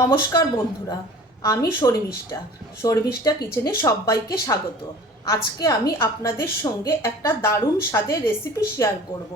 নমস্কার বন্ধুরা, আমি শর্মিষ্ঠা কিচেনে সবাইকে স্বাগত। আজকে আমি আপনাদের সঙ্গে একটা দারুণ স্বাদের রেসিপি শেয়ার করব,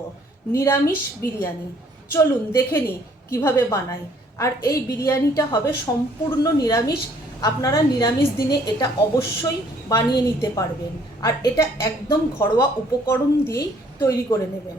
নিরামিষ বিরিয়ানি। চলুন দেখে নিই কীভাবে বানাই। আর এই বিরিয়ানিটা হবে সম্পূর্ণ নিরামিষ। আপনারা নিরামিষ দিনে এটা অবশ্যই বানিয়ে নিতে পারবেন। আর এটা একদম ঘরোয়া উপকরণ দিয়েই তৈরি করে নেবেন।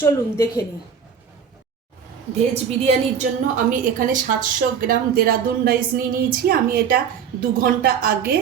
চলুন দেখে নিই। ভেজ বিরিয়ানির জন্য আমি এখানে 700 গ্রাম দেরাদুন রাইস নিয়ে নিয়েছি। আমি এটা 2 ঘন্টা আগে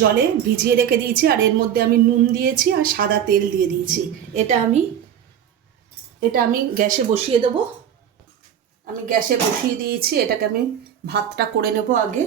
জলে ভিজিয়ে রেখে দিয়েছি। আর এর মধ্যে আমি নুন দিয়েছি আর সাদা তেল দিয়ে দিয়েছি। এটা আমি গ্যাসে বসিয়ে দেবো। আমি গ্যাসে বসিয়ে দিয়েছি। এটাকে আমি ভাতটা করে নেব আগে।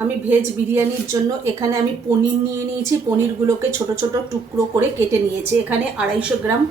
আমি ভেজ বিরিয়ানির জন্য এখানে আমি পনির নিয়ে নিয়েছি। পনিরগুলোকে ছোট ছোট টুকরো করে কেটে নিয়েছি। এখানে 250 গ্রাম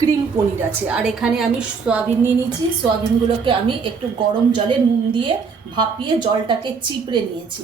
ক্রিম পনির আছে। আর এখানে আমি সয়াবিন নিয়ে নিয়েছি। সয়াবিনগুলোকে আমি একটু গরম জলে নুন দিয়ে ভাপিয়ে জলটাকে চিপড়ে নিয়েছি,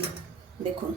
দেখুন।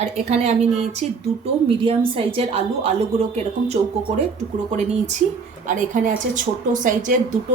আর এখানে আমি নিয়েছি 2টো মিডিয়াম সাইজের আলুগুলোকে এরকম চৌকো করে টুকরো করে নিয়েছি। আর এখানে আছে ছোট সাইজের 2টো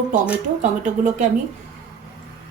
টমেটোগুলোকে আমি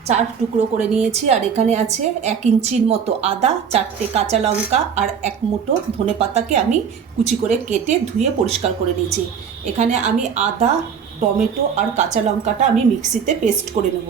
4 টুকরো করে নিয়েছি। আর এখানে আছে 1 ইঞ্চির মতো আদা, 4টে কাঁচা লঙ্কা আর 1 মুঠো ধনেপাতাকে আমি কুচি করে কেটে ধুয়ে পরিষ্কার করে নিয়েছি। এখানে আমি আদা, টমেটো আর কাঁচা লঙ্কাটা আমি মিক্সিতে পেস্ট করে নেব।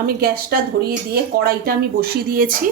আমি গ্যাসটা ধরিয়ে দিয়ে কড়াইটা আমি বসিয়ে দিয়েছি।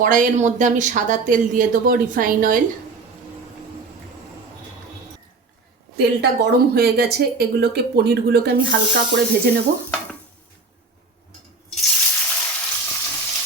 কড়াইয়ের মধ্যে আমি সাদা তেল দিয়ে দেবো, রিফাইন অয়েল। তেলটা গরম হয়ে গেছে। পনিরগুলোকে আমি হালকা করে ভেজে নেব।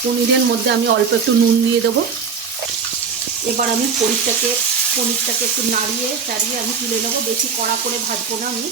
পনিরের মধ্যে আমি অল্প একটু নুন দিয়ে দেবো। এবার আমি পনিরটাকে একটু নাড়িয়ে চাড়িয়ে আমি তুলে নেবো। বেশি কড়া করে ভাজবো না আমি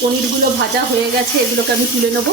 পনিরগুলো ভাজা হয়ে গেছে। এগুলোকে আমি তুলে নেব।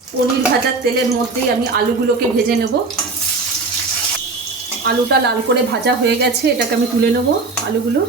পনির ভাজার তেলের মধ্যেই আমি আলুগুলোকে ভেজে নেব। আলুটা লাল করে ভাজা হয়ে গেছে। এটাকে আমি তুলে নেব আলুগুলো।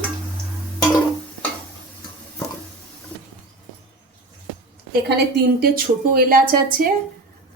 এখানে 3টে ছোট এলাচ আছে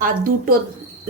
আর 2টো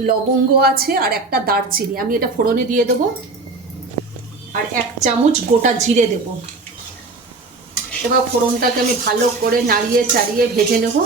লবঙ্গ আছে আর একটা দারচিনি। আমি এটা ফোড়নে দিয়ে দেবো। আর 1 চামচ গোটা জিরে দেব। এবার ফোড়নটাকে আমি ভালো করে নাড়িয়ে চাড়িয়ে ভেজে নেব।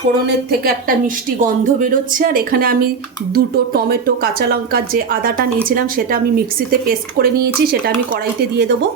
ফোড়নের থেকে একটা মিষ্টি গন্ধ বেরোচ্ছে। আর এখানে আমি 2টো টমেটো, কাঁচা লঙ্কার যে আদাটা নিয়েছিলাম সেটা আমি মিক্সিতে পেস্ট করে নিয়েছি। সেটা আমি কড়াইতে দিয়ে দেবো।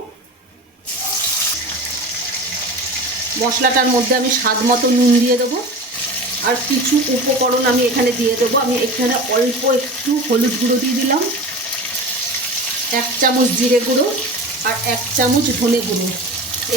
মশলাটার মধ্যে আমি স্বাদ মতো নুন দিয়ে দেবো। আর কিছু উপকরণ আমি এখানে দিয়ে দেবো। আমি এখানে অল্প একটু হলুদ গুঁড়ো দিয়ে দিলাম, 1 চামচ জিরে গুঁড়ো আর 1 চামচ ধনে গুঁড়ো।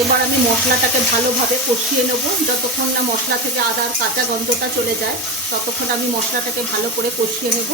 এবার আমি মশলাটাকে ভালোভাবে কষিয়ে নেব। যতক্ষণ না মশলা থেকে আদার কাঁচা গন্ধটা চলে যায় ততক্ষণ আমি মশলাটাকে ভালো করে কষিয়ে নেব।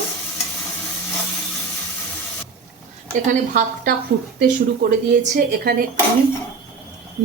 এখানে ভাতটা ফুটতে শুরু করে দিয়েছে। এখানে আমি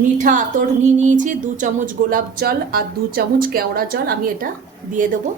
মিঠা আতর নিয়ে নিয়েছি, 2 চামচ গোলাপ জল আর 2 চামচ কেওড়া জল আমি এটা দিয়ে দেবো।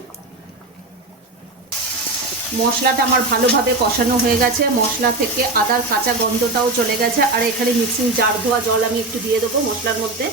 মশলাটা আমার ভালোভাবে কষানো হয়ে গেছে। মশলা থেকে আদার কাঁচা গন্ধটাও চলে গেছে। আর এখানে মিক্সিং জার ধোয়া জল আমি একটু দিয়ে দেবো মশলার মধ্যে।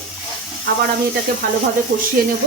আবার আমি এটাকে ভালোভাবে কষিয়ে নেব।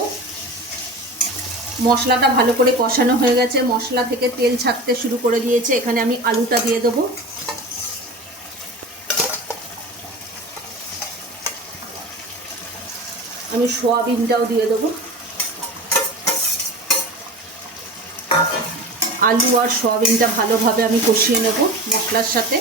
মশলাটা ভালো করে কষানো হয়ে গেছে। মশলা থেকে তেল ছাড়তে শুরু করে দিয়েছে। এখানে আমি আলুটা দিয়ে দেবো। আমি সোয়াবিনটাও দিয়ে দেবো। আলু আর সোয়াবিনটা ভালোভাবে আমি কষিয়ে নেব মশলার সাথে।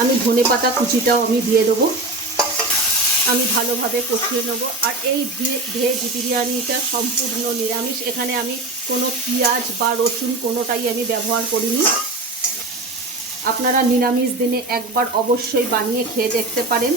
আমি ধনেপাতা কুচিটাও আমি দিয়ে দেবো। আমি ভালোভাবে কষিয়ে নেব। আর এই ভেজ বিরিয়ানিটা সম্পূর্ণ নিরামিষ। এখানে আমি কোনো পেঁয়াজ বা রসুন কোনোটাই আমি ব্যবহার করিনি। আপনারা নিরামিষ দিনে একবার অবশ্যই বানিয়ে খেয়ে দেখতে পারেন।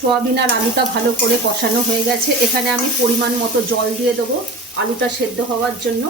সোয়াবিন আর আলুটা ভালো করে কষানো হয়ে গেছে। এখানে আমি পরিমাণ মতো জল দিয়ে দেবো আলুটা সেদ্ধ হওয়ার জন্য।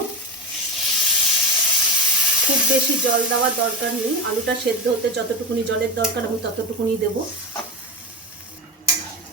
খুব বেশি জল দেওয়ার দরকার নেই। আলুটা সেদ্ধ হতে যতটুকুনি জলের দরকার আমি ততটুকুনি দেব।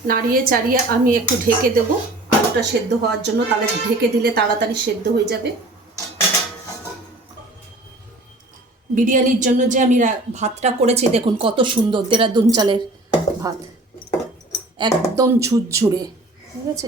নাড়িয়ে চাড়িয়ে আমি একটু ঢেকে দেব আলুটা সেদ্ধ হওয়ার জন্য। তাহলে ঢেকে দিলে তাড়াতাড়ি সেদ্ধ হয়ে যাবে। বিরিয়ানির জন্য যে আমি ভাতটা করেছি দেখুন কত সুন্দর, দেরাদুন চালের ভাত, একদম ঝুরঝুরে, ঠিক আছে?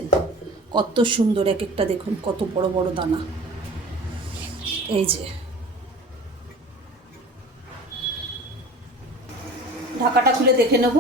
কত সুন্দর এক একটা দেখুন, কত বড় বড় দানা। এই যে ঢাকাটা খুলে দেখে নেব।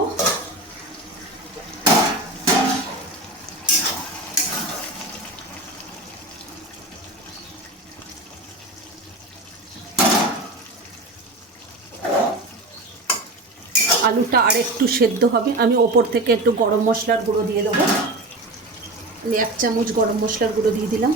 আলুটা আর একটু সেদ্ধ হবে। আমি ওপর থেকে একটু গরম মশলার গুঁড়ো দিয়ে দেবো। আমি 1 চামচ গরম মশলার গুঁড়ো দিয়ে দিলাম।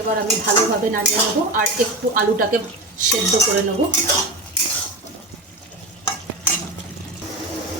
এবার আমি ভালোভাবে নাড়িয়ে নেবো আর একটু আলুটাকে সেদ্ধ করে নেব।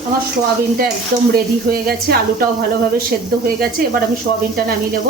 আমার সোয়াবিনটা একদম রেডি হয়ে গেছে, আলুটাও ভালোভাবে সেদ্ধ হয়ে গেছে। এবার আমি সোয়াবিনটা নামিয়ে নেব।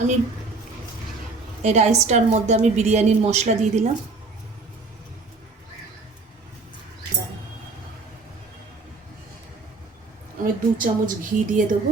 আমি এই রাইসটার মধ্যে আমি বিরিয়ানির মশলা দিয়ে দিলাম। আমি 2 চামচ ঘি দিয়ে দেবো।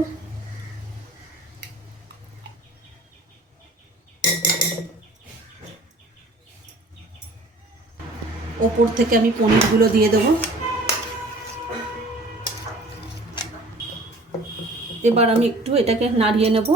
ওপর থেকে আমি পনিরগুলো দিয়ে দেবো। এবার আমি একটু এটাকে নাড়িয়ে নেব।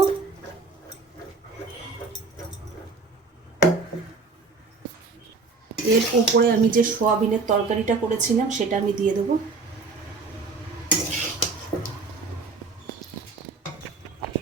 এর উপরে আমি যে সোয়াবিনের তরকারিটা করেছিলাম সেটা আমি দিয়ে দেবো।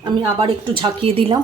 আমি আবার একটু ঝাঁকিয়ে দিলাম।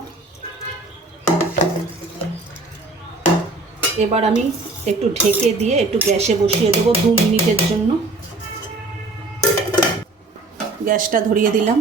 এবার আমি একটু ঢেকে দিয়ে একটু গ্যাসে বসিয়ে দেবো 2 মিনিটের জন্য। গ্যাসটা ধরিয়ে দিলাম।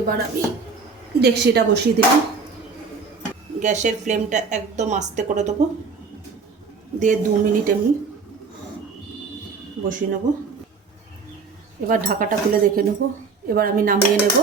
এবার আমি ডেকচিটা বসিয়ে দিলাম। গ্যাসের ফ্লেমটা একদম আস্তে করে দেবো, দিয়ে 2 মিনিট আমি বসিয়ে নেব। এবার ঢাকাটা খুলে দেখে নেব। এবার আমি নামিয়ে নেব।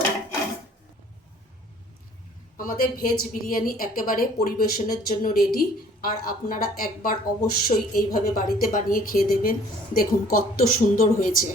আমাদের ভেজ বিরিয়ানি একেবারে পরিবেশনের জন্য রেডি। আর আপনারা একবার অবশ্যই এইভাবে বাড়িতে বানিয়ে খেয়ে দেবেন। দেখুন কত সুন্দর হয়েছে।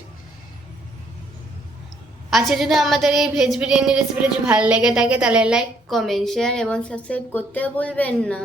আচ্ছা, যদি আমাদের এই ভেজ বিরিয়ানি রেসিপিটা যদি ভালো লেগে থাকে তাহলে লাইক, কমেন্ট, শেয়ার এবং সাবস্ক্রাইব করতে ভুলবেন না।